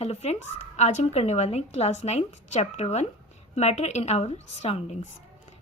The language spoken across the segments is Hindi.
हेलो फ्रेंड्स, आज हम करने वाले हैं class 9th chapter 1 matter in our surroundings.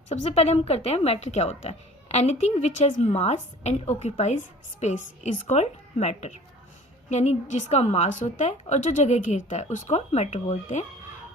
सबसे पहले हम करते हैं मैटर क्या होता है। Anything which has mass and occupies space is called matter. यानी जिसका मास होता है और जो जगह घेरता है उसको मैटर बोलते हैं।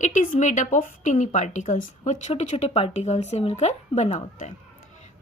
It is made up of tiny particles, वो छोटे छोटे पार्टिकल्स से मिलकर बना होता है।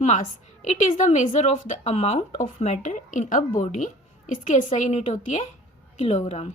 Mass, it is the measure of the amount of matter in a body. इसकी एसआई यूनिट होती है किलोग्राम।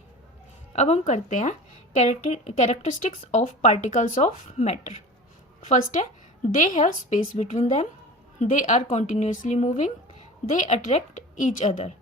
अब हम करते हैं characteristics of particles of matter. First है, they have space between them, they are continuously moving, they attract each other.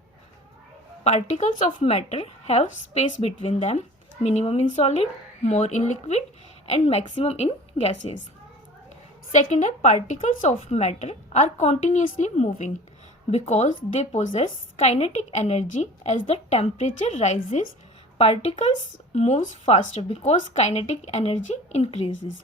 Particles of matter have space between them, minimum in solid, more in liquid and maximum in gases. Second है, particles of matter are continuously moving because they possess kinetic energy. As the temperature rises, particles moves faster because kinetic energy increases.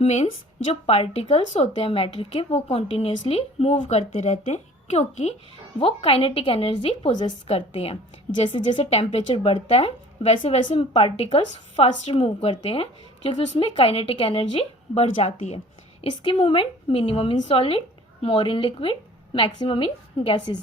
Means जो particles होते हैं मैटर के वो continuously move करते रहते हैं क्योंकि वो kinetic energy possess करते हैं। जैसे जैसे temperature बढ़ता है वैसे वैसे particles faster move करते हैं क्योंकि उसमें kinetic energy बढ़ जाती है। इसकी movement minimum in solid, more in liquid, maximum in gases.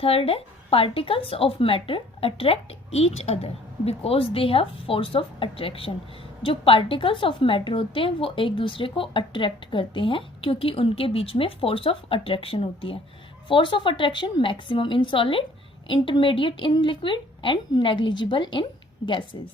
Third है, particles of matter attract each other because they have force of attraction. जो पार्टिकल्स ऑफ मैटर होते हैं वो एक दूसरे को अट्रैक्ट करते हैं क्योंकि उनके बीच में फोर्स ऑफ अट्रैक्शन होती है। Force of attraction maximum in solid, intermediate in liquid and negligible in gases.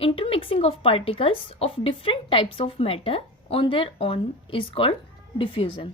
Intermixing of particles of different types of matter on their own is called diffusion.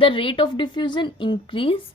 The rate of diffusion increase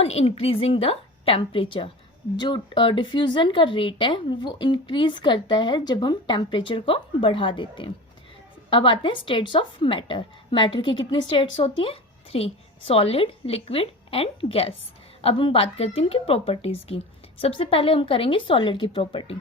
on increasing the temperature. जो डिफ्यूज़न का रेट है वो इंक्रीज करता है जब हम टेम्परेचर को बढ़ा देते हैं। अब आते हैं स्टेट्स ऑफ मैटर। मैटर की कितनी स्टेट्स होती हैं? 3, सॉलिड, लिक्विड एंड गैस। अब हम बात करते हैं इनकी प्रॉपर्टीज़ की। सबसे पहले हम करेंगे सॉलिड की property.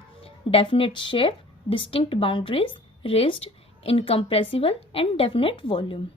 Definite shape, distinct boundaries, raised, incompressible and definite volume.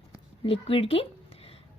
Liquid की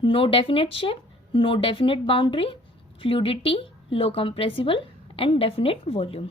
no definite shape, no definite boundary, fluidity, low compressible and definite volume.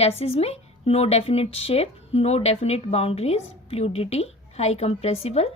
Gases में no definite shape, no definite boundaries, fluidity, high compressible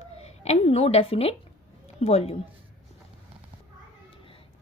and no definite volume.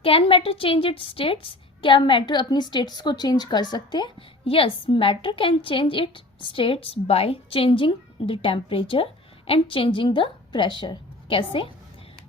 Can matter change its states? क्या मैटर अपनी स्टेट्स को चेंज कर सकते हैं? Yes, matter can change its states by changing the temperature and changing the pressure. कैसे?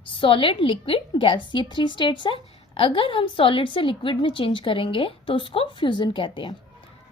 सॉलिड, लिक्विड, गैस, ये 3 स्टेट्स हैं। अगर हम सॉलिड से लिक्विड में चेंज करेंगे तो उसको फ्यूजन कहते हैं।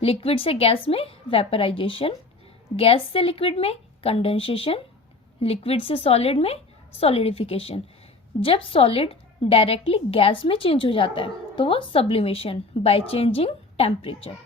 लिक्विड से गैस में वेपराइजेशन, गैस से लिक्विड में कंडेंसेशन, लिक्विड से सॉलिड में सॉलिडिफिकेशन। जब सॉलिड डायरेक्टली गैस में चेंज हो जाता है तो वो sublimation by changing temperature.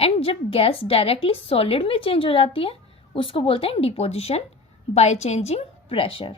And जब गैस डायरेक्टली सॉलिड में चेंज हो जाती है उसको बोलते हैं deposition by changing pressure.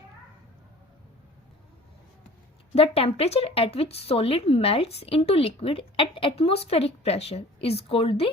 The temperature at which solid melts into liquid at atmospheric pressure is called the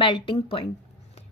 melting point.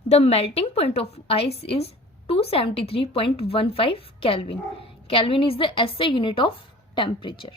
The melting point of ice is 273.15 Kelvin. Kelvin is the SI unit of temperature.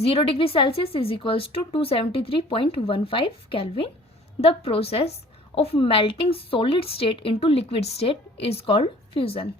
0 degree Celsius is equals to 273.15 Kelvin. The process of melting solid state into liquid state is called fusion.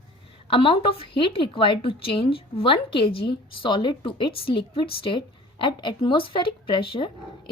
Amount of heat required to change 1 kg solid to its liquid state at atmospheric pressure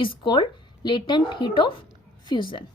is called latent heat of fusion.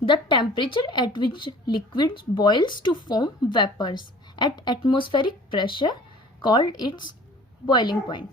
The temperature at which liquid boils to form vapors at atmospheric pressure called its boiling point.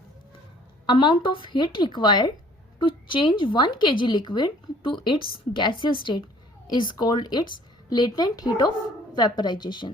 Amount of heat required to change 1 kg liquid to its gaseous state is called its latent heat of vaporization.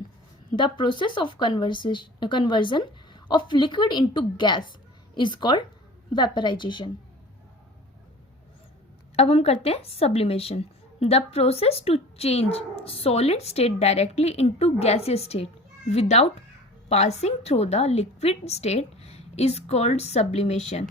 The process of conversion of liquid into gas is called vaporization. अब हम करते हैं sublimation. The process to change solid state directly into gaseous state without passing through the liquid state is called sublimation.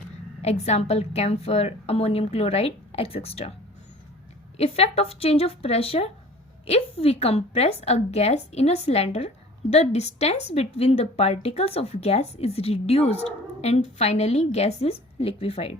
Example, camphor, ammonium chloride, etc. Effect of change of pressure. If we compress a gas in a cylinder, the distance between the particles of gas is reduced and finally gas is liquefied.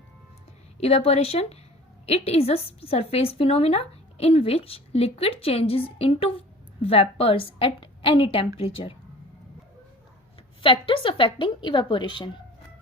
Evaporation. It is a surface phenomena in which liquid changes into vapors at any temperature. Factors affecting evaporation.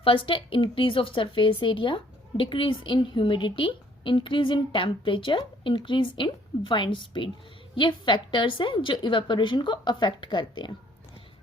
First है increase of surface area, decrease in humidity, increase in temperature, increase in wind speed. ये factors हैं जो evaporation को affect करते हैं.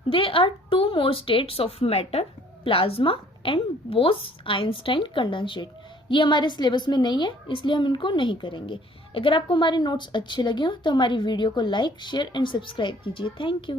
There are two more states of matter, plasma and Bose-Einstein condensate. ये हमारे सिलेबस में नहीं है, इसलिए हम इनको नहीं करेंगे. अगर आपको हमारे नोट्स अच्छे लगे हो तो हमारी वीडियो को लाइक, शेयर एंड सब्सक्राइब कीजिए. Thank you.